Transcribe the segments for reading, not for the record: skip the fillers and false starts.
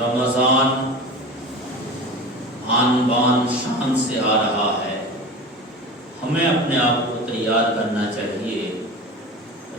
رمضان آن بان شان سے آ رہا ہے، ہمیں اپنے آپ کو تیار کرنا چاہیے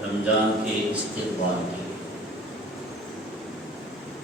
رمضان کے استقبال کے لیے،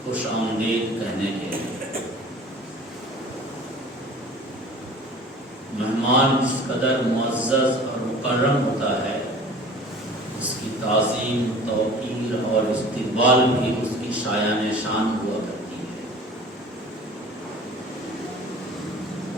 خوش آمدید کہنے کے لیے۔ مہمان جس قدر معزز اور مکرم ہوتا ہے، اس کی تعظیم، توقیر اور استقبال بھی اس کی شایان شان ہوا کرتی ہے۔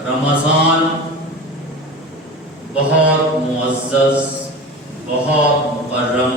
رمضان بہت معزز، بہت مکرم،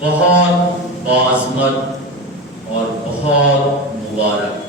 بہت باعظمت اور بہت مبارک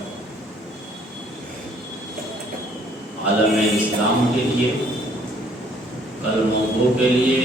عالم اسلام کے لیے، کلمہ گو کے لیے،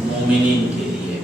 مومنین کے لیے،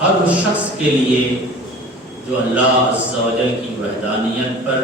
ہر اس شخص کے لیے جو اللہ عز و جل کی وحدانیت پر،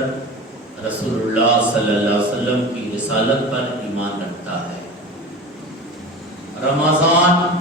رسول اللہ صلی اللہ علیہ وسلم کی رسالت پر ایمان رکھتا ہے۔ رمضان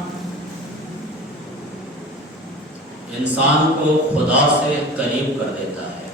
انسان کو خدا سے قریب کر دیتا ہے۔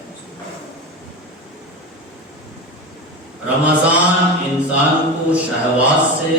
رمضان انسان کو شہوات سے،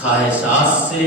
خواہشات سے،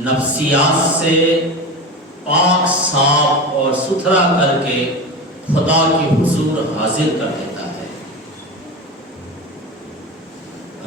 نفسیات سے پاک، صاف اور ستھرا کر کے خدا کے حضور حاضر کر دیتا ہے۔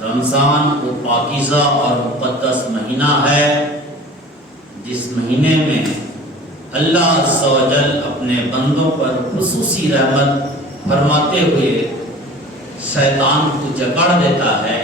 رمضان وہ پاکیزہ اور مقدس مہینہ ہے جس مہینے میں اللہ عز و جل اپنے بندوں پر خصوصی رحمت فرماتے ہوئے شیطان کو جکڑ دیتا ہے،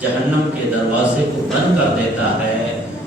جہنم کے دروازے کو بند کر دیتا ہے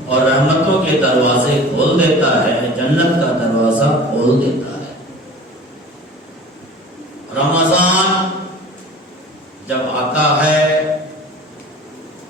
اور رحمتوں کے دروازے کھول دیتا ہے، جنت کا دروازہ کھول دیتا ہے۔ رمضان جب آتا ہے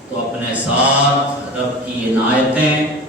تو اپنے ساتھ رب کی عنایتیں،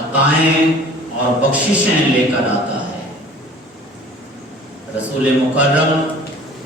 عطائیں اور بخششیں لے کر آتا ہے۔ رسول مکرم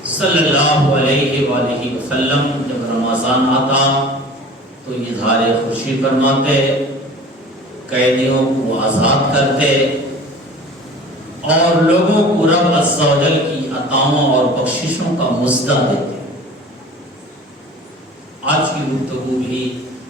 صلی اللہ علیہ وآلہ وسلم جب رمضان آتا تو اظہار خوشی فرماتے، قیدیوں کو آزاد کرتے اور لوگوں کو رب عز و جل کی عطاؤں اور بخششوں کا مژدہ دیتے۔ آج کی گفتگو بھی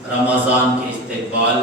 رمضان کے استقبال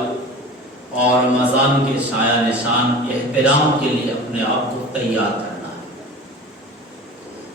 اور رمضان کے شایان شان احترام کے لیے اپنے آپ کو تیار کرنا ہے۔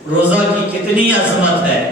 روزہ کی کتنی عظمت ہے،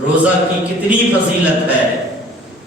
روزہ کی کتنی فضیلت ہے،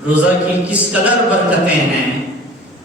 روزہ کی کس قدر برکتیں ہیں،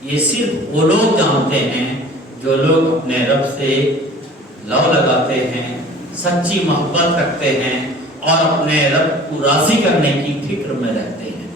یہ صرف وہ لوگ جانتے ہیں جو لوگ اپنے رب سے لو لگاتے ہیں، سچی محبت رکھتے ہیں اور اپنے رب کو راضی کرنے کی فکر میں رہتے ہیں۔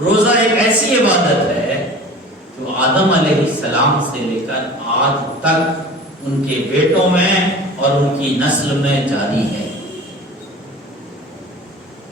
روزہ ایک ایسی عبادت ہے جو آدم علیہ السلام سے لے کر آج تک ان کے بیٹوں میں اور ان کی نسل میں جاری ہے،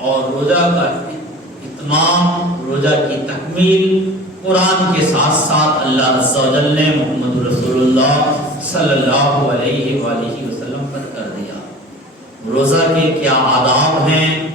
اور روزہ کا اتمام، روزہ کی تکمیل قرآن کے ساتھ ساتھ اللہ عز و جل نے محمد رسول اللہ صلی اللہ علیہ وآلہ وسلم پر کر دیا۔ روزہ کے کیا آداب ہیں،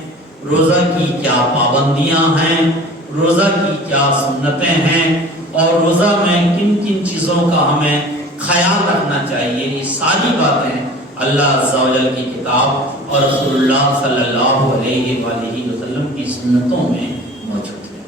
روزہ کی کیا پابندیاں ہیں، روزہ کی کیا سنتیں ہیں، اور روزہ میں کن کن چیزوں کا ہمیں خیال رکھنا چاہیے، یہ ساری باتیں اللہ عز و جل کی کتاب اور رسول اللہ صلی اللہ علیہ وآلہ وسلم کی سنتوں میں موجود ہے۔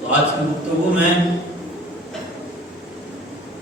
تو آج کی گفتگو میں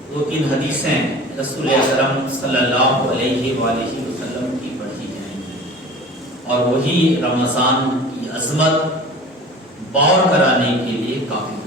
دو تین حدیثیں رسول اکرم صلی اللہ علیہ وآلہ وسلم کی پڑھی ہیں، اور وہی رمضان کی عظمت باور کرانے کے لیے کافی ہوگی۔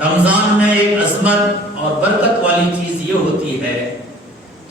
رمضان میں ایک عظمت اور برکت والی چیز یہ ہوتی ہے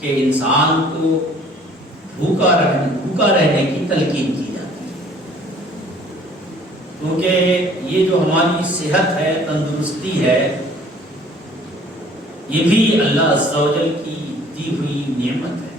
کہ انسان کو بھوکا رہنے کی تلقین کی جاتی ہے، کیونکہ یہ جو ہماری صحت ہے، تندرستی ہے، یہ بھی اللہ عز و جل کی دی ہوئی نعمت ہے۔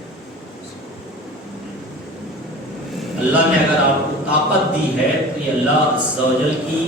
اللہ نے اگر آپ کو طاقت دی ہے تو یہ اللہ عز و جل کی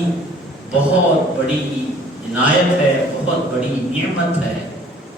بہت بڑی عنایت ہے، بہت بڑی نعمت ہے۔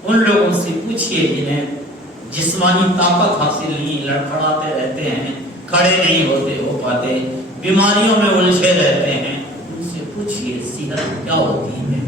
ان لوگوں سے پوچھئے جنہیں جسمانی طاقت حاصل نہیں، لڑکھڑاتے رہتے ہیں، کھڑے نہیں ہو پاتے، بیماریوں میں الجھے رہتے ہیں، ان سے پوچھئے صحت کیا ہوتی ہے۔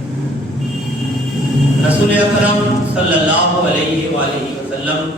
رسول اکرم صلی اللہ علیہ وآلہ وسلم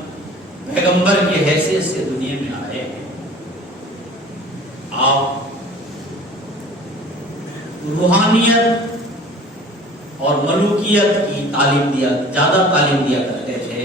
پیغمبر کی حیثیت سے دنیا میں آئے ہیں. آپ روحانیت اور ملوکیت کی زیادہ تعلیم دیا کرتے تھے.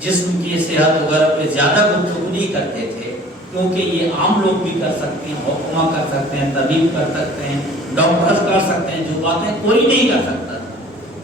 جسم کی صحت وغیرہ پہ زیادہ گفتگو نہیں کرتے تھے، کیونکہ یہ عام لوگ بھی کر سکتے ہیں، حکمہ کر سکتے ہیں، طبیب کر سکتے ہیں، ڈاکٹرز کر سکتے ہیں. جو باتیں کوئی نہیں کر سکتا تھا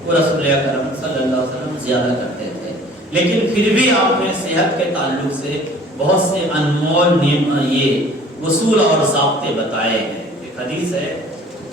وہ رسول اکرم صلی اللہ علیہ وسلم زیادہ کرتے تھے. لیکن پھر بھی آپ نے صحت کے تعلق سے بہت سے انمول یہ اصول اور ضابطے بتائے ہیں. ایک حدیث ہے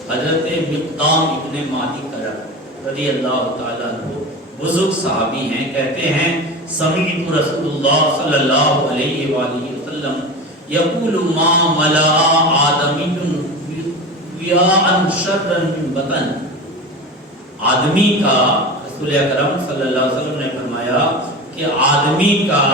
حضرت مقدام ابن مالک رضی اللہ تعالیٰ عنہ، بزرگ صحابی ہیں، کہتے ہیں سمعت رسول اللہ صلی اللہ علیہ وآلہ وسلم یقول ما ملأ آدمی وعاء شرا من بطن. آدمی کا، رسول اکرم صلی اللہ علیہ وسلم نے فرمایا کہ آدمی کا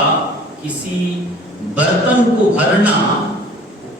کسی برتن کو بھرنا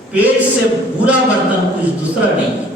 پیٹ سے برا برتن کچھ دوسرا نہیں ہے.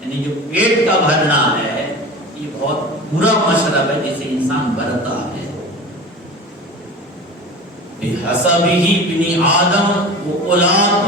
یعنی جو پیٹ کا بھرنا ہے یہ بہت برا مشرب ہے جسے انسان بھرتا ہے. بِحَسَبِهِ بِنِ آدم وَقُلَاتٌ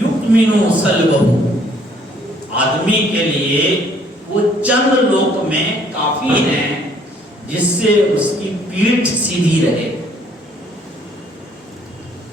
يُكْمِنُ صَلْبَهُ. آدمی کے لیے وہ چند لقمے کافی ہیں جس سے اس کی پیٹھ سیدھی رہے.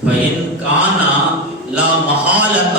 فَإِنْ كَانَ لَا مَحَالَةَ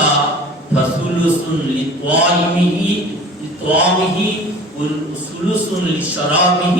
فَثُلُثٌ لِطَعَامِهِ وَثُلُثٌ لِشَرَابِهِ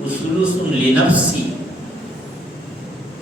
وَثُلُثٌ لِنَفْسِهِ.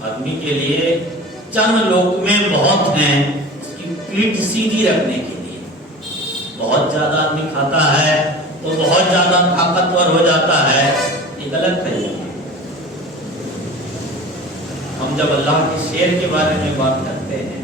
آدمی کے لیے چند لقمے بہت ہیں اس کی پیٹھ سیدھی رکھنے کے لیے. بہت زیادہ آدمی کھاتا ہے تو بہت زیادہ طاقتور ہو جاتا ہے، یہ غلط ہے. ہم جب اللہ کے شعر کے بارے میں بات کرتے ہیں،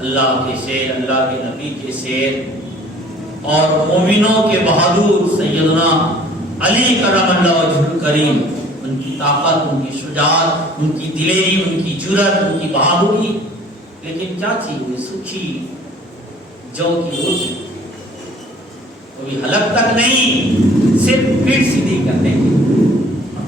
اللہ کے شعر، اللہ کے نبی کے شعر اور مومنوں کے بہادر سیدنا علی کرم اللہ وجہہ الکریم، ان کی طاقت، ان کی شجاعت، ان کی دلیری، ان کی جرأت، ان کی بہادری. لیکن کیا چیز ہوئی؟ سوکھی جو کی روٹی، کوئی حلق تک نہیں، صرف پیٹ سیدھی کرنے کی.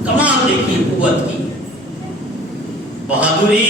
کمال دیکھیے قوت کی، بہادری،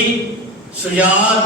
شجاعت،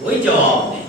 کوئی جواب نہیں.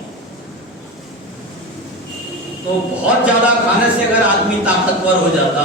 تو بہت زیادہ کھانے سے اگر آدمی طاقتور ہو جاتا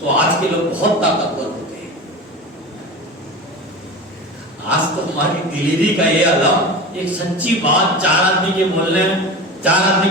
تو آج کے لوگ بہت طاقتور ہوتے ہیں. آج تو ہماری دلیری کا یہ علم، ایک سچی بات چار آدمی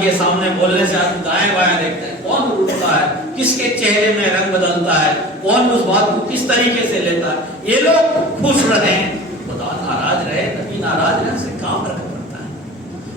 کے سامنے بولنے سے آدمی دائیں بائیں دیکھتا ہے، کون اٹھتا ہے، کس کے چہرے میں رنگ بدلتا ہے، کون اس بات کو کس طریقے سے لیتا ہے. یہ لوگ خوش رہے ہیں، خدا ناراض رہے، نبی ناراض رہے، سے کام فرق پڑتا ہے.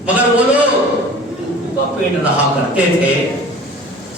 مگر وہ لوگ کا پیٹ رہا کرتے تھے،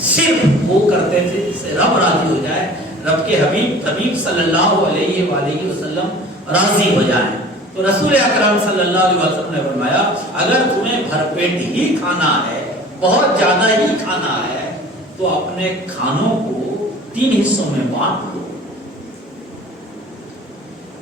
صرف وہ کرتے تھے جس سے رب راضی ہو جائے، رب کے حبیب صلی اللہ علیہ وآلہ وسلم راضی ہو جائیں. تو رسول اکرم صلی اللہ علیہ وسلم نے فرمایا اگر تمہیں بھر پیٹ ہی کھانا ہے، بہت زیادہ ہی کھانا ہے، تو اپنے کھانوں کو 3 حصوں میں بانٹ لو.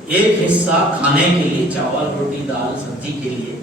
ایک حصہ کھانے کے لیے، چاول روٹی دال سبزی کے لیے،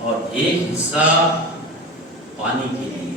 اور ایک حصہ پانی کے لیے،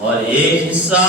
اور ایک حصہ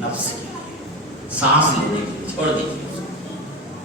نفس کے لیے، سانس لینے کے لیے. چھوڑ دیجیے،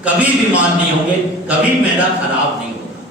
کبھی بیمار نہیں ہوں گے، کبھی معدہ خراب نہیں ہوگا.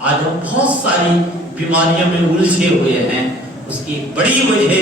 آج ہم بہت ساری بیماریوں میں الجھے ہوئے ہیں، اس کی ایک بڑی وجہ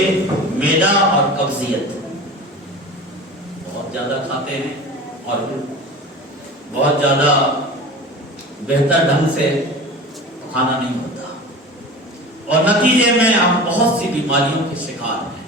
معدہ اور قبضیت. بہت زیادہ کھاتے ہیں اور بہت زیادہ بہتر ڈھنگ سے کھانا نہیں ہوتا، اور نتیجے میں آپ بہت سی بیماریوں کے شکار ہیں.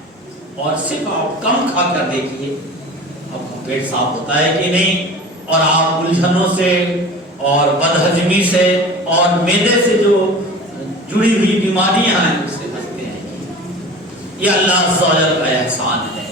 اور صرف آپ کم کھا کر دیکھیے آپ کا پیٹ صاف ہوتا ہے کہ نہیں، اور آپ الجھنوں سے اور بدہضمی سے اور معدے سے جو جڑی ہوئی بیماریاں ہیں اس سے بچتے ہیں. یہ اللہ عز و جل کا احسان ہے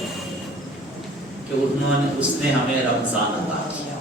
کہ اس نے ہمیں رمضان عطا کیا.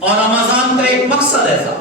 اور رمضان کا ایک مقصد ایسا،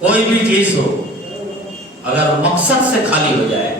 کوئی بھی چیز ہو اگر مقصد سے خالی ہو جائے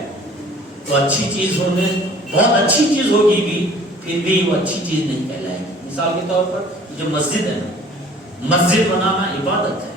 تو اچھی چیز ہونے، بہت اچھی چیز ہوگی بھی، پھر بھی وہ اچھی چیز نہیں کہلائے گی. مثال کے طور پر جو مسجد ہے نا، مسجد بنانا عبادت ہے،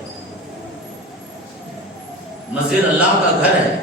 مسجد اللہ کا گھر ہے.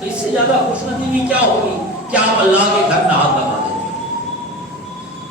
تو اس سے زیادہ خوش نصیبی کیا ہوگی کہ آپ اللہ کے گھر میں ہاتھ لگا دیں.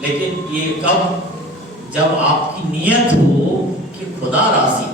لیکن یہ کب؟ جب آپ کی نیت ہو کہ خدا راضی،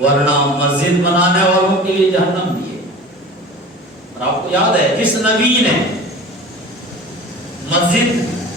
ورنہ مسجد بنانے والوں کے لیے جہنم بھی ہے. اور آپ کو یاد ہے جس نبی نے مسجد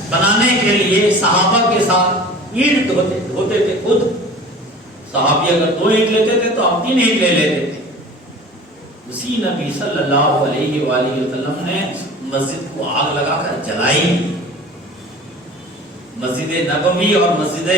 بنانے کے لیے صحابہ کے ساتھ اینٹ دھوتے تھے خود. صحابی اگر 2 اینٹ لیتے تھے تو آپ 3 اینٹ لے لیتے تھے. اسی نبی صلی اللہ علیہ وآلہ وسلم نے مسجد کو آگ لگا کر جلائی. مسجد نبوی اور مسجد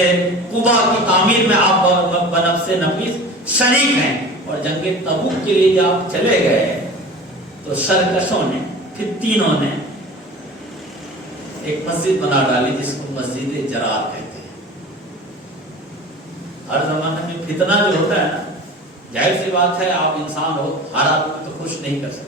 قباء کی تعمیر میں آپ بنفس نفیس شریک ہیں. اور جنگ تبوک کے لیے جب آپ چلے گئے تو سرکشوں نے پھر تینوں نے ایک مسجد بنا ڈالی جس کو مسجد جرار کہتے ہیں. ہر زمانے میں فتنہ جو ہوتا ہے نا، ظاہر سی بات ہے آپ انسان ہو، ہر آدمی تو خوش نہیں کر سکتے.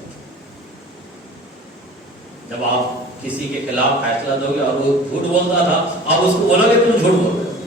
جب آپ کسی کے خلاف فیصلہ دو گے اور وہ جھوٹ بولتا تھا، آپ اس کو بولو گے تم جھوٹ بول رہے ہو.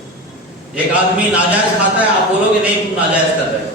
ایک آدمی ناجائز کھاتا ہے، آپ بولو گے نہیں تم ناجائز کر رہے ہو.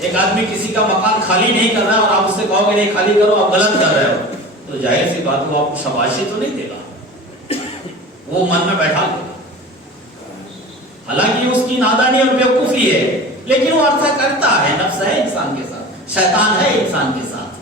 ایک آدمی کسی کا مکان خالی نہیں کر رہا ہے اور آپ اس سے کہو گے نہیں خالی کرو، آپ غلط کر رہے ہو. تو ظاہر سی بات وہ آپ کو شاباشی تو نہیں دے گا، وہ من میں بیٹھا لے گا. حالانکہ اس کی نادانی اور بیوقوفی ہے، لیکن وہ ایسا کرتا ہے. نفس ہے انسان کے ساتھ، شیطان ہے انسان کے ساتھ.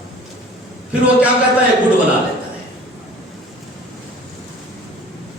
پھر وہ کیا کرتا ہے؟ گڑ بنا لیتا ہے.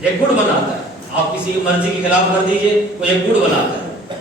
ایک گڑ بناتا ہے. آپ کسی کی مرضی کے خلاف کر دیجئے، وہ ایک گڑ بناتا ہے.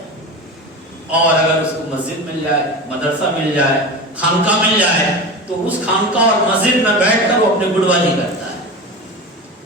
اور اگر اس کو مسجد مل جائے، مدرسہ مل جائے، خانقاہ مل جائے، تو اس خانقاہ اور مسجد میں بیٹھ کر وہ اپنے گڑ بازی کرتا ہے.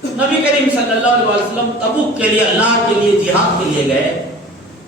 نبی کریم صلی اللہ علیہ وسلم تبوک کے لیے، اللہ کے لیے، جہاد کے لیے گئے.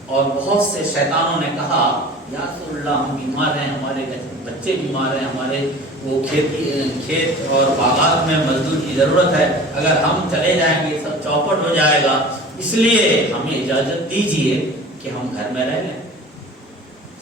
اور بہت سے شیطانوں نے کہا یا رسول اللہ ہم بیمار ہیں، ہمارے بچے بیمار ہیں، ہمارے وہ کھیت اور باغات میں مزدور کی ضرورت ہے، اگر ہم چلے جائیں گے سب چوپٹ ہو جائے گا، اس لیے ہمیں اجازت دیجئے کہ ہم گھر میں رہ لیں.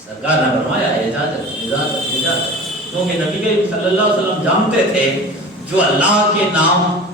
سرکار نے فرمایا اجازت اجازت اجازت. کیونکہ نبی کریم صلی اللہ علیہ وسلم جانتے تھے جو اللہ کے نام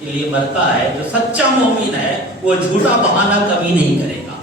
کے لیے مرتا ہے، جو سچا مومن ہے، وہ جھوٹا بہانہ کبھی نہیں کرے گا،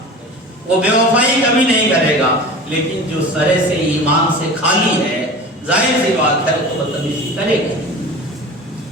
وہ بے وفائی کبھی نہیں کرے گا. لیکن جو سرے سے ایمان سے خالی ہے، ظاہر سی بات ہے وہ تو بدتمیزی کرے گا.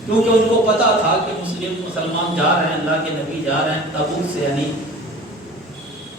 کیونکہ ان کو پتا تھا کہ مسلمان جا رہے ہیں، اللہ کے نبی جا رہے ہیں تبوک سے، یعنی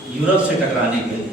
یورپ سے ٹکرانے کے لیے.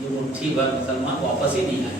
یہ مٹھی بھر مسلمان واپس ہی نہیں آئے،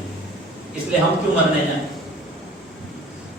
اس لیے ہم کیوں مرنے جائیں؟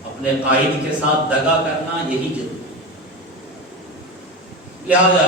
اپنے قائد کے ساتھ دغا کرنا یہی ضرور. لہذا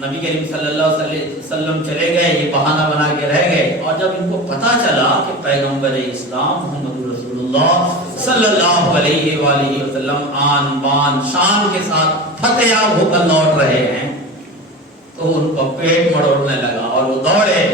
نبی کریم صلی اللہ علیہ وسلم چلے گئے، یہ بہانہ بنا کے رہ گئے. اور جب ان کو پتا چلا کہ پیغمبر اسلام محمد رسول اللہ صلی اللہ علیہ وآلہ وسلم آن بان شان کے ساتھ فتح یاب ہو کر لوٹ رہے ہیں، تو ان کو پیٹ مڑوڑنے لگا اور وہ دوڑے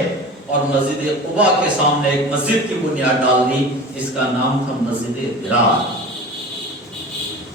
اور مسجد قباء کے سامنے ایک مسجد کی بنیاد ڈال دی جس کا نام تھا مسجد ضرار.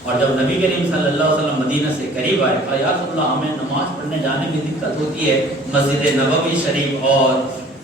اور جب نبی کریم صلی اللہ علیہ وسلم مدینہ سے قریب آئے، کہا یا رسول اللہ ہمیں نماز پڑھنے جانے میں دقت ہوتی ہے، مسجد نبوی شریف اور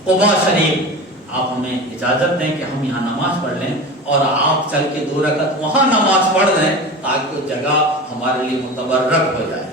قباء شریف آپ ہمیں اجازت دیں کہ ہم یہاں نماز پڑھ لیں، اور آپ چل کے 2 رکعت وہاں نماز پڑھ دیں تاکہ وہ جگہ ہمارے لیے متبرک ہو جائے.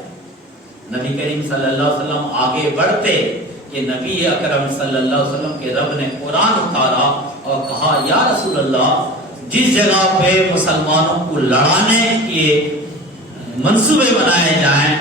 نبی کریم صلی اللہ علیہ وسلم آگے بڑھتے کہ نبی اکرم صلی اللہ علیہ وسلم کے رب نے قرآن اتارا اور کہا یا رسول اللہ جس جگہ پہ مسلمانوں کو لڑانے کے منصوبے بنائے جائیں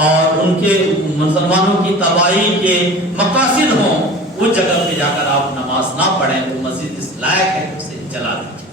اور ان کے مسلمانوں کی تباہی کے مقاصد ہوں، اس جگہ پہ جا کر آپ نماز نہ پڑھیں، وہ مسجد اس لائق ہے کہ اسے جلا دیجیے.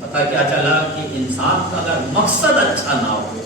پتہ کیا چلا کہ انسان کا اگر مقصد اچھا نہ ہو،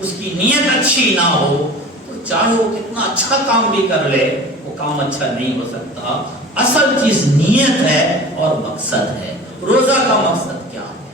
اس کی نیت اچھی نہ ہو، تو چاہے وہ کتنا اچھا کام بھی کر لے وہ کام اچھا نہیں ہو سکتا. اصل چیز نیت ہے اور مقصد ہے. روزہ کا مقصد کیا ہے؟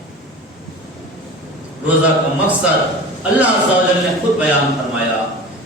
روزہ کا مقصد اللہ عز و جل نے خود بیان فرمایا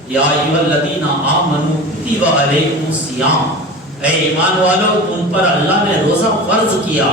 یا ایھا الذین آمنوا کتب علیکم الصیام، اے ایمان والو تم پر اللہ نے روزہ فرض کیا،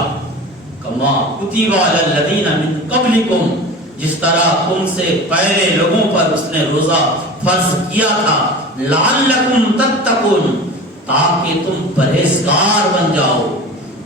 کما کتب علی الذین من قبلکم، جس طرح تم سے پہلے لوگوں پر اس نے روزہ فرض کیا تھا، لعلکم تتقون، تاکہ تم پرہیزگار بن جاؤ،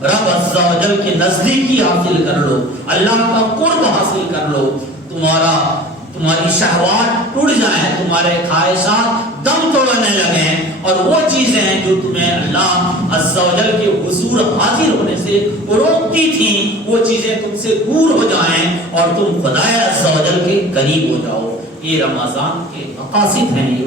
رب عز و جل کی نزدیکی حاصل کر لو، اللہ کا قرب حاصل کر لو، تمہاری شہوات ٹوٹ جائیں، تمہارے خواہشات دم توڑنے لگیں، اور وہ چیزیں ہیں جو تمہیں اللہ عز و جل کے حضور حاضر ہونے سے روکتی تھیں، وہ چیزیں تم سے دور ہو جائیں اور تم خدا عز و جل کے قریب ہو جاؤ۔ یہ رمضان کے مقاصد ہیں، یہ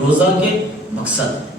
روزہ کے مقصد ہیں۔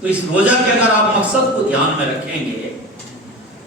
تو اس روزہ کے اگر آپ مقصد کو دھیان میں رکھیں گے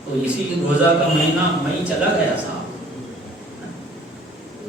تو اسی روزہ کا مہینہ مئی چلا گیا صاحب،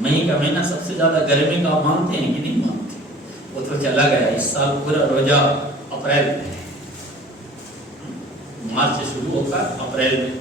مئی کا مہینہ سب سے زیادہ گرمی کا مانتے ہیں کہ نہیں مانتے؟ وہ تو چلا گیا۔ اس سال پورا روزہ اپریل میں، مارچ سے شروع ہوتا ہے اپریل میں،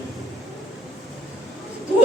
تو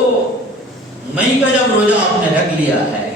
مئی کا جب روزہ آپ نے رکھ لیا ہے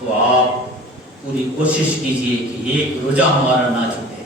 تو آپ پوری کوشش کیجئے کہ ایک روزہ ہمارا نہ چھوٹے،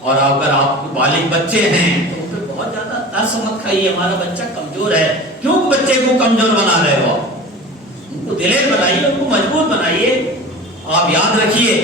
اور اگر آپ کے بالغ بچے ہیں تو پھر بہت زیادہ ترس مت کھائیے ہمارا بچہ کمزور ہے، کیوں بچے کو کمزور بنا رہے ہو؟ ان کو دلیر بنائیے، ان کو مضبوط بنائیے۔ آپ یاد رکھیے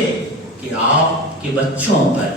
کہ آپ کے بچوں پر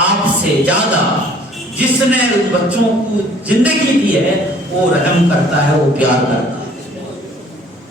آپ سے زیادہ جس نے ان بچوں کو زندگی دی ہے وہ رحم کرتا ہے، وہ پیار کرتا ہے۔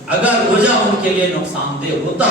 اگر روزہ ان کے لیے نقصان دہ ہوتا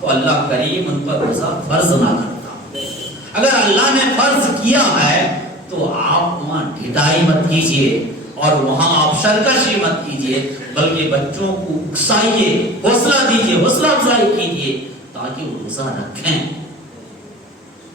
تو اللہ کریم ان پر روزہ فرض نہ کرتا۔ اگر اللہ نے فرض کیا ہے تو آپ وہاں ڈھٹائی مت کیجیے اور وہاں آپ سرکشی مت کیجیے، بلکہ بچوں کو اکسائیے، حوصلہ دیجیے، حوصلہ افزائی کیجیے تاکہ وہ روزہ رکھیں۔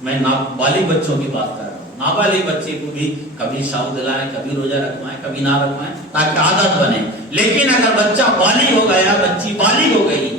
میں نابالغ بچوں کی بات کر رہا ہوں، نابالغ بچے کو بھی کبھی شاؤ دلائیں، کبھی روزہ رکھوائیں، کبھی نہ رکھوائیں تاکہ عادت بنے۔ لیکن اگر بچہ بالغ ہو گیا، بچی بالغ ہو گئی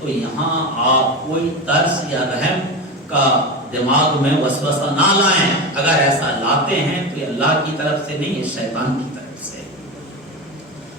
تو یہاں آپ کوئی ترس یا رحم کا دماغ میں وسوسہ نہ لائیں۔ اگر ایسا لاتے ہیں تو یہ اللہ کی طرف سے نہیں، یہ شیطان کی طرف سے۔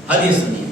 حدیث سنیے،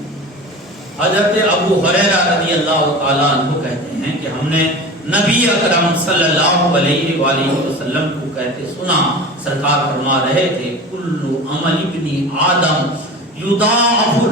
حضرت ابو ہریرہ رضی اللہ تعالیٰ عنہ کہتے ہیں کہ ہم نے نبی اکرم صلی اللہ علیہ وآلہ وسلم کو کہتے سنا، سرکار فرما رہے تھے کل عمل ابن آدم یضاعف،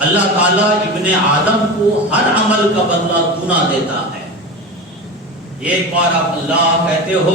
اللہ تعالیٰ ابن آدم کو ہر عمل کا بدلہ دونا دیتا ہے۔ ایک بار آپ اللہ کہتے ہو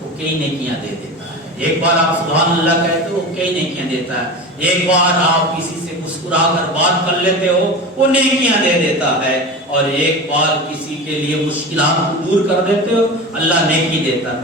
تو کئی نیکیاں دے دیتا ہے، ایک بار آپ سبحان اللہ کہتے ہو کئی نیکیاں دیتا ہے، ایک بار آپ کسی سے مسکرا کر بات کر لیتے ہو وہ نیکیاں دے دیتا ہے، اور ایک بار کسی کے لیے مشکلات کو دور کر دیتے ہو اللہ نیکی دیتا ہے۔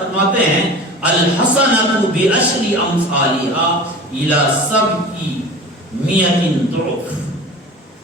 فرماتے ہیں الحسنۃ بعشر امثالها الی 700 ضعف،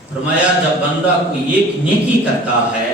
فرمایا جب بندہ کوئی ایک نیکی کرتا ہے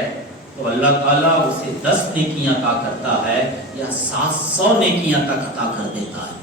تو اللہ تعالیٰ اسے 10 نیکیاں عطا کرتا ہے یا 700 نیکیاں تک عطا کر دیتا ہے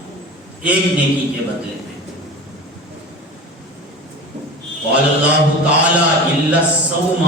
ایک نیکی کے بدلے میں۔ قال اللہ تعالی الا الصوم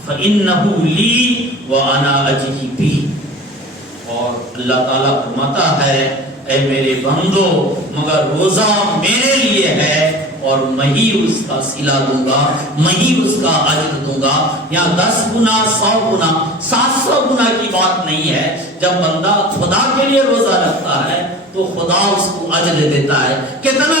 فانه لی وانا اجزی بہ، اور اللہ تعالیٰ فرماتا ہے اے میرے بندو مگر روزہ میرے لیے ہے اور میں ہی اس کا صلہ دوں گا، میں ہی اس کا اجر دوں گا۔ یہاں 10 گنا 100 گنا 700 گنا کی بات نہیں ہے۔ جب بندہ خدا کے لیے روزہ رکھتا ہے تو خدا اس کو اجر دیتا ہے، کتنا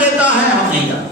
دیتا ہے ہم نہیں جانتے۔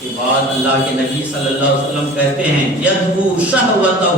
کے بعد اللہ کے نبی صلی اللہ علیہ وسلم کہتے ہیں یدعو شہوتہ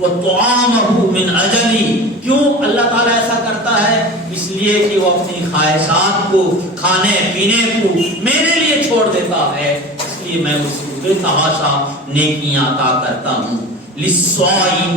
وطعامہ من اجلی، کیوں اللہ تعالیٰ ایسا کرتا ہے؟ اس لیے کہ وہ اپنی خواہشات کو، کھانے پینے کو میرے لیے چھوڑ دیتا ہے، اس لیے میں اس کو بے تحاشا نیکیاں عطا کرتا ہوں۔ للصائم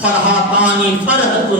فرحتان فرحۃ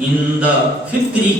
عند فطرہ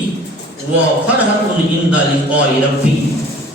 وفرحۃ عند لقاء ربہ،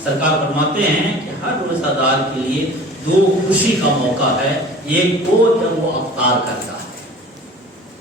سرکار فرماتے ہیں کہ ہر روزہ دار کے لیے 2 خوشی کا موقع ہے، ایک تو جب وہ افطار کرتا ہے،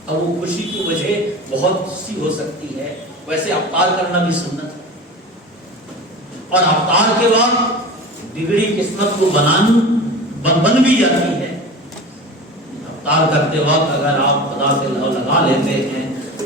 اب وہ خوشی کی وجہ بہت سی ہو سکتی ہے، ویسے افطار کرنا بھی سنت ہے، اور افطار کے بعد بگڑی قسمت کو بن بھی جاتی ہے۔ افطار کرتے وقت اگر آپ خدا سے لگا لیتے ہیں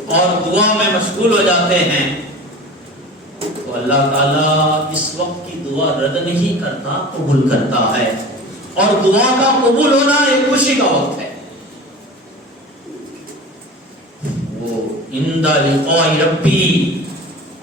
اور دعا میں مشغول ہو جاتے ہیں تو اللہ تعالیٰ اس وقت کی دعا رد نہیں کرتا، قبول کرتا ہے، اور دعا کا قبول ہونا ایک خوشی کا وقت ہے۔ وہ عند لقاء ربی،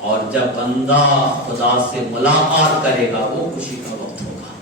اور جب بندہ خدا سے ملاقات کرے گا وہ خوشی کا وقت ہوگا۔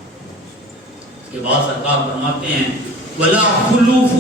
اس کے بعد سرکار فرماتے ہیں ولا خلوف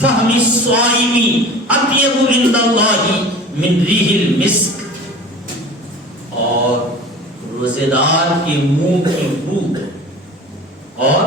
فہم الصائم اطیب عند اللہ من ریح المسک، اور روزہ دار کے منہ کی بو، اور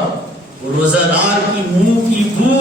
روزہ دار کی منہ کی بو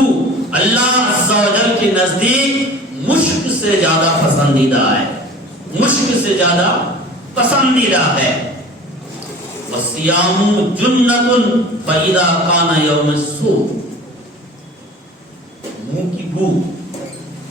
اللہ عز و جل کے نزدیک مشک سے زیادہ پسندیدہ ہے، مشک سے زیادہ پسندیدہ ہے۔ وَالصِّيَامُ جُنَّةٌ فَإِذَا كَانَ يَوْمُ السُّوءِ، منہ کی بو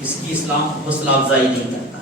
اس کی اسلام حوصلہ افزائی نہیں کرتا۔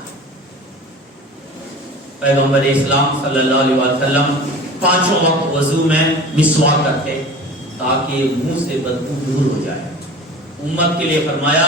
پیغمبر اسلام صلی اللہ علیہ وسلم 5 وقت وضو میں مسواک کرتے تاکہ منہ سے بدبو دور ہو جائے۔ امت کے لیے فرمایا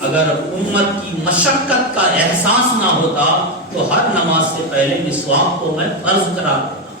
اگر امت کی مشقت کا احساس نہ ہوتا تو ہر نماز سے پہلے مسواک کو میں فرض قرار دیتا،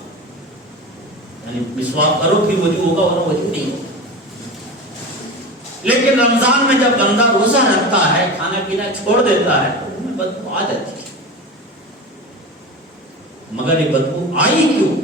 یعنی مسواک کرو پھر وضو ہوگا ورنہ وضو نہیں ہوگا۔ لیکن رمضان میں جب بندہ روزہ رکھتا ہے، کھانا پینا چھوڑ دیتا ہے تو انہیں بدبو آ جاتی ہے۔ مگر یہ بدبو آئی کیوں؟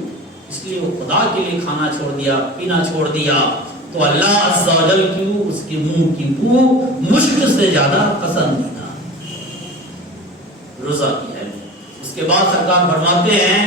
اس لیے وہ خدا کے لیے کھانا چھوڑ دیا، پینا چھوڑ دیا، تو اللہ عز و جل کیوں اس کے منہ کی بو مشک سے زیادہ پسندیدہ روزہ کی ہے۔ اس کے بعد سرکار فرماتے ہیں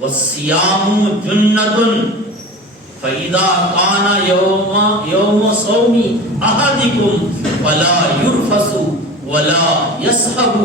وَالصِّيَامُ جُنَّةٌ فَإِذَا كَانَ يَوْمُ صَوْمِ أَحَدِكُمْ فَلَا يُرْفَثُ وَلَا يَسْخَبُ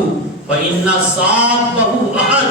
فَإِنَّ صَابَهُ أَحَدٌ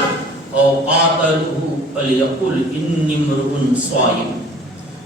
أَوْ قَاتَلَهُ فَلْيَقُلْ إِنِّي امْرُؤٌ صَائِمٌ۔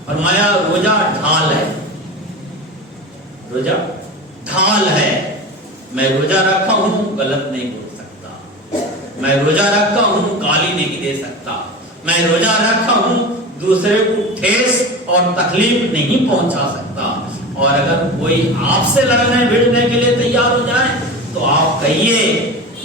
فرمایا روزہ ڈھال ہے، روزہ ڈھال ہے۔ میں روزہ رکھا ہوں غلط نہیں بول سکتا، میں روزہ رکھا ہوں گالی نہیں دے سکتا، میں روزہ رکھا ہوں دوسرے کو ٹھیس اور تکلیف نہیں پہنچا سکتا۔ اور اگر کوئی آپ سے لڑنے بھیڑنے کے لیے تیار ہو جائے تو آپ کہیے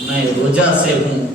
میں روزہ سے ہوں،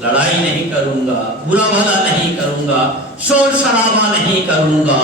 لڑائی نہیں کروں گا، برا بھلا نہیں کروں گا، شور شرابہ نہیں کروں گا،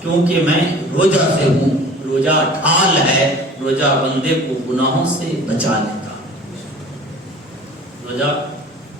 کیونکہ میں روزہ سے ہوں۔ روزہ ڈھال ہے، روزہ بندے کو گناہوں سے بچانے کا، روزہ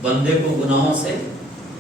بندے کو گناہوں سے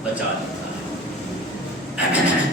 بچانے کا ہے۔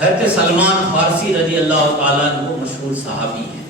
حضرت سلمان فارسی رضی اللہ تعالیٰ عنہ مشہور صحابی ہیں۔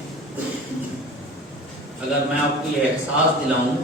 اگر میں آپ کو یہ احساس دلاؤں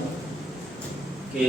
کہ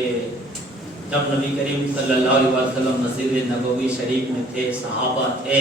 جب نبی کریم صلی اللہ علیہ وسلم مسجد نبوی شریف میں تھے، صحابہ تھے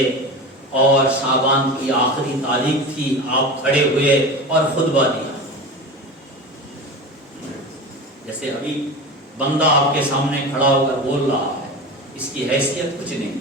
اور شعبان کی آخری تاریخ تھی، آپ کھڑے ہوئے اور خطبہ دیا۔ جیسے ابھی بندہ آپ کے سامنے کھڑا ہو کر بول رہا ہے، اس کی حیثیت کچھ نہیں،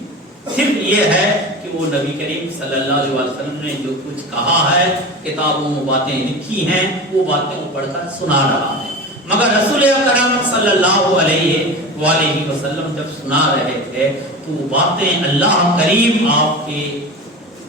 صرف یہ ہے کہ وہ نبی کریم صلی اللہ علیہ وسلم نے جو کچھ کہا ہے، کتابوں میں باتیں لکھی ہیں، وہ باتیں وہ پڑھ کر سنا رہا ہے۔ مگر رسول اکرم صلی اللہ علیہ وآلہ وسلم جب سنا رہے تھے تو وہ باتیں اللہ کریم آپ کے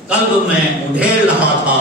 قلب میں اڈھیل رہا تھا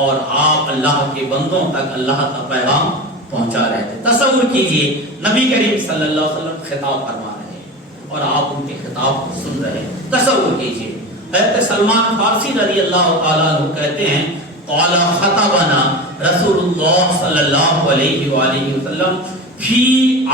اور آپ اللہ کے بندوں تک اللہ کا پیغام پہنچا رہے تھے۔ تصور کیجئے نبی کریم صلی اللہ علیہ وسلم خطاب فرما رہے ہیں اور آپ ان کے خطاب کو سن رہے ہیں۔ تصور کیجئے حضرت سلمان فارسی رضی اللہ تعالیٰ عنہ کہتے ہیں قال خطبنا رسول اللہ صلی اللہ علیہ وآلہ وسلم فی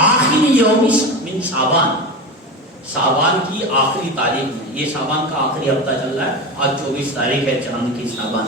آخر یوم من شعبان، شعبان کی آخری تاریخ میں، یہ شعبان کا آخری ہفتہ چل رہا ہے، آج 24 تاریخ ہے چاند کی شعبان۔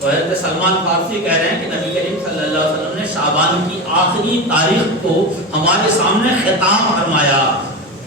تو حضرت سلمان فارسی کہہ رہے ہیں کہ نبی کریم صلی اللہ علیہ وسلم نے شعبان کی آخری تاریخ کو ہمارے سامنے خطاب فرمایا۔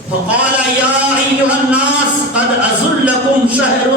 فقال یا ایھا الناس قد اذل لکم شہر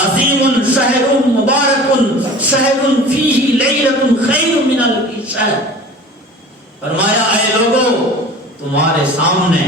عظیم شہر مبارک شہر فیہ لیلۃ خیر من الف شہر۔ فرمایا اے لوگو، تمہارے سامنے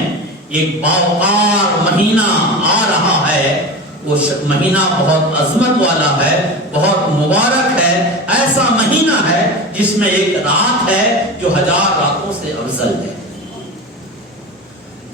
ایک باوقار مہینہ آ رہا ہے، وہ مہینہ بہت عظمت والا ہے، بہت مبارک ہے، ایسا مہینہ ہے جس میں ایک رات ہے جو 1000 راتوں سے افضل ہے۔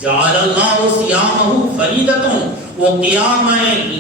جعل اللہ صیامہ فریضۃ وقیام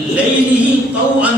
لیلہ طوعا،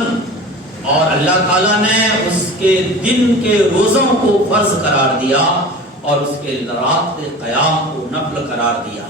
اور اللہ تعالیٰ نے اس کے دن کے روزوں کو فرض قرار دیا اور اس کے رات کے قیام کو نفل قرار دیا۔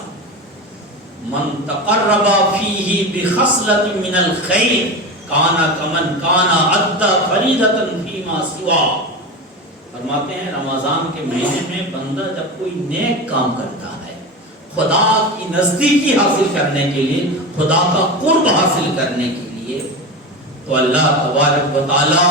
من تقرب فیہ بخصلۃ من الخیر کان کمن کان ادى فریضۃ فیما سوا۔ فرماتے ہیں رمضان کے مہینے میں بندہ جب کوئی نیک کام کرتا ہے، خدا کی نزدیکی حاصل کرنے کے لیے، خدا کا قرب حاصل کرنے کے لیے، تو اللہ تبارک و تعالی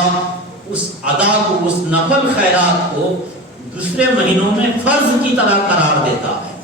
اس ادا کو، اس نفل خیرات کو دوسرے مہینوں میں فرض کی طرح قرار دیتا ہے۔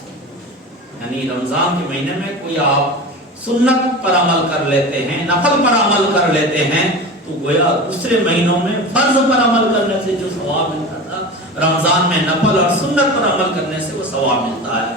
یعنی رمضان کے مہینے میں کوئی آپ سنت پر عمل کر لیتے ہیں، نفل پر عمل کر لیتے ہیں، تو گویا دوسرے مہینوں میں فرض پر عمل کرنے سے جو ثواب ملتا تھا، رمضان میں نفل اور سنت پر عمل کرنے سے وہ ثواب ملتا ہے۔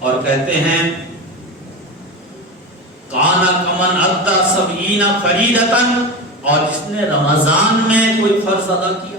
اور کہتے ہیں کانا کمن ادا سبعین فریدتن، اور جس نے رمضان میں کوئی فرض ادا کیا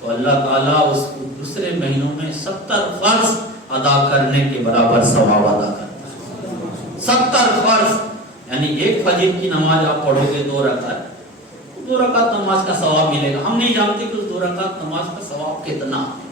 تو اللہ تعالیٰ اس کو دوسرے مہینوں میں 70 فرض ادا کرنے کے برابر ثواب ادا کرتا ہے۔ 70 فرض، یعنی ایک فجر کی نماز آپ پڑھو گے 2 رکعت، 2 رکعت نماز کا ثواب ملے گا۔ ہم نہیں جانتے کہ اس 2 رکعت نماز کا ثواب کتنا ہے،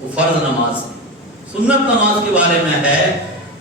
وہ فرض نماز ہے۔ سنت نماز کے بارے میں ہے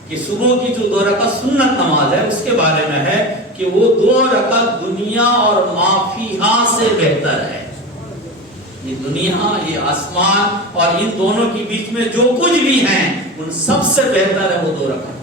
کہ صبح کی جو 2 رکعت سنت نماز ہے اس کے بارے میں ہے کہ وہ 2 رکعت دنیا اور ما فیہا سے بہتر ہے۔ یہ دنیا، یہ آسمان اور ان دونوں کے بیچ میں جو کچھ بھی ہیں ان سب سے بہتر ہے وہ 2 رکعت۔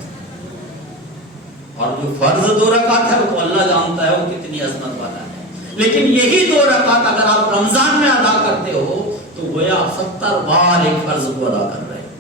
اور جو فرض 2 رکعت ہے وہ تو اللہ جانتا ہے وہ کتنی عظمت والا ہے، لیکن یہی 2 رکعت اگر آپ رمضان میں ادا کرتے ہو تو گویا آپ 70 بار ایک فرض کو ادا کر رہے ہیں۔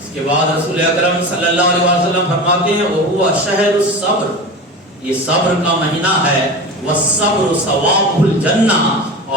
اس کے بعد رسول اکرم صلی اللہ علیہ وسلم فرماتے ہیں وَهُوَ شَهْرُ الصَّبْرِ، یہ صبر کا مہینہ ہے، وَالصَّبْرُ ثواب الجنہ،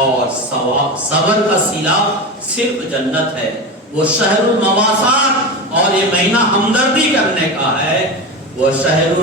اور صبر کا صلہ صرف جنت ہے۔ وہ شہر المواسات، اور یہ مہینہ ہمدردی کرنے کا ہے۔ وہ شہر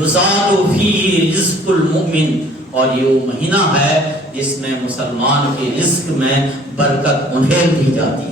یزاد فیہ رزق المؤمن، اور یہ وہ مہینہ ہے جس میں مسلمان کے رزق میں برکت انڈھیل دی جاتی ہے۔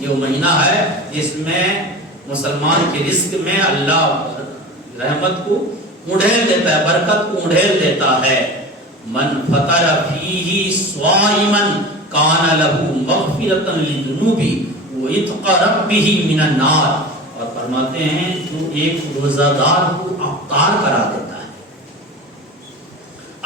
یہ وہ مہینہ ہے جس میں مسلمان کے رزق میں اللہ رحمت کو انڈھیل دیتا ہے، برکت کو انڈھیل دیتا ہے۔ من فطر فیہ صائما کان لہ مغفرۃ للذنوب وعتق ربہ من النار، اور فرماتے ہیں جو ایک روزہ دار کو افطار کرا دیتا ہے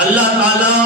اللہ تعالیٰ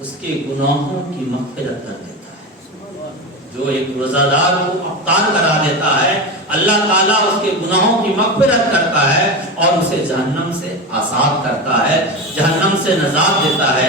اس کے گناہوں کی مغفرت کر دیتا ہے۔ جو ایک روزہ دار کو افطار کرا دیتا ہے اللہ تعالیٰ اس کے گناہوں کی مغفرت کرتا ہے اور اسے جہنم سے آزاد کرتا ہے، جہنم سے نجات دیتا ہے۔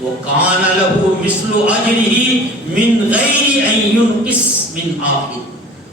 وَقَانَ لَهُ مِثْلُ أَجْرِهِ مِنْ غَيْرِ أَنْ يُنْقِصْ مِنْ آخِرِ،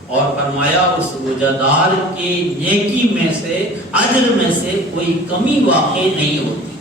اور فرمایا اس روزہ دار کے نیکی میں سے، اجر میں سے کوئی کمی واقع نہیں ہوتی۔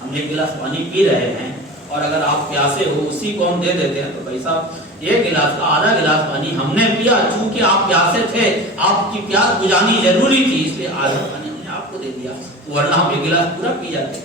ہم ایک گلاس پانی پی رہے ہیں اور اگر آپ پیاسے ہو اسی کو ہم دے دیتے ہیں تو بھائی صاحب ایک گلاس کا آدھا گلاس پانی ہم نے پیا، چونکہ آپ پیاسے تھے، آپ کی پیاس بجھانی ضروری تھی، اس لیے آدھا پانی ہم نے آپ کو دے دیا، ورنہ ہم ایک گلاس پورا پی جاتے،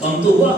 کم تو ہوا۔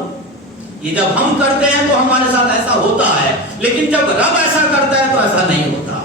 یہ جب ہم کرتے ہیں تو ہمارے ساتھ ایسا ہوتا ہے، لیکن جب رب ایسا کرتا ہے تو ایسا نہیں ہوتا۔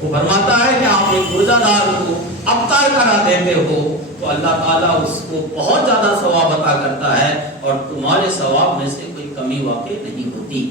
وہ فرماتا ہے کہ آپ ایک روزہ دار کو افطار کرا دیتے ہو تو اللہ تعالیٰ اس کو بہت زیادہ ثواب عطا کرتا ہے اور تمہارے ثواب میں سے کوئی کمی واقع نہیں ہوتی۔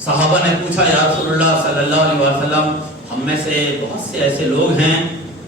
صحابہ نے پوچھا یا رسول اللہ صلی اللہ علیہ وسلم، ہم میں سے بہت سے ایسے لوگ ہیں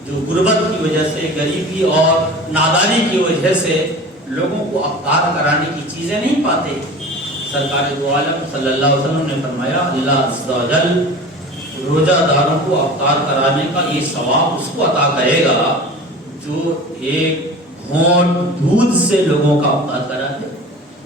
جو غربت کی وجہ سے، غریبی اور ناداری کی وجہ سے لوگوں کو افطار کرانے کی چیزیں نہیں پاتے۔ سرکار دو عالم صلی اللہ علیہ وسلم نے فرمایا اللہ عز و جل روزہ داروں کو افطار کرانے کا یہ ثواب اس کو عطا کرے گا جو ایک گھونٹ دودھ سے لوگوں کا افطار کرا دے۔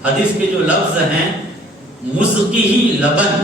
حدیث کے جو لفظ ہیں مزقی لبن،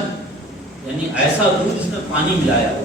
یعنی ایسا دودھ جس میں پانی ملایا ہو۔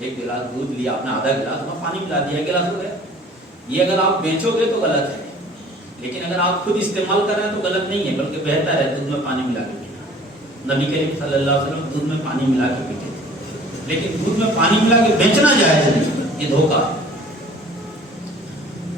ایک گلاس دودھ لیا آپ نے، آدھا گلاس میں پانی ملا دیا، ایک گلاس ہو گیا۔ یہ اگر آپ بیچو گے تو غلط ہے، لیکن اگر آپ خود استعمال کر رہے ہیں تو غلط نہیں ہے، بلکہ بہتر ہے دودھ میں پانی ملا کے پینا۔ نبی کریم صلی اللہ علیہ وسلم دودھ میں پانی ملا کے پیتے تھے، لیکن دودھ میں پانی ملا کے بیچنا جائز نہیں، یہ دھوکہ ہے۔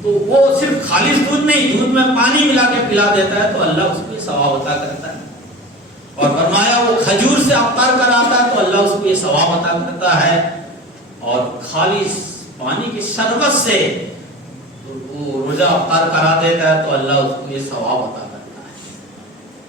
تو وہ صرف خالص دودھ نہیں، دودھ میں پانی ملا کے پلا دیتا ہے تو اللہ اس کو ثواب عطا کرتا ہے۔ اور فرمایا وہ کھجور سے افطار کراتا ہے تو اللہ اس کو یہ ثواب عطا کرتا ہے، اور خالص پانی کی شربت سے وہ روزہ افطار کرا دیتا ہے تو اللہ اس کو یہ ثواب عطا کرتا ہے۔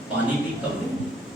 پانی کی کمی،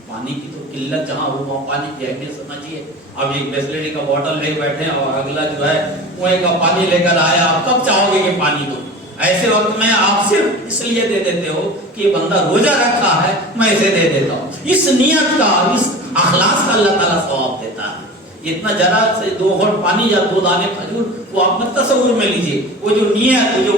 پانی کی تو قلت جہاں ہو وہاں پانی کی اہمیت سمجھیے۔ اب ایک بسلری کا بوتل لے بیٹھے اور اگلا جو ہے کنویں کا پانی لے کر آیا، آپ کب چاہو گے کہ پانی دو؟ ایسے وقت میں آپ صرف اس لیے دے دیتے ہو کہ یہ بندہ روزہ رکھا ہے میں اسے دے دیتا ہوں۔ اس نیت کا، اس اخلاص کا اللہ تعالیٰ ثواب دیتا ہے۔ اتنا ذرا سے 2 گھونٹ پانی یا 2 دانے کھجور، وہ آپ نے تصور میں لیجئے، وہ جو نیت، وہ جو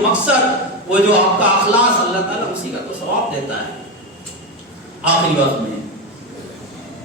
مقصد، وہ جو آپ کا اخلاص، اللہ تعالیٰ اسی کا تو ثواب دیتا ہے۔ آخری وقت میں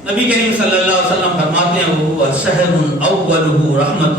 نبی کریم صلی اللہ علیہ وسلم فرماتے ہیں وہ شہر اولہ رحمت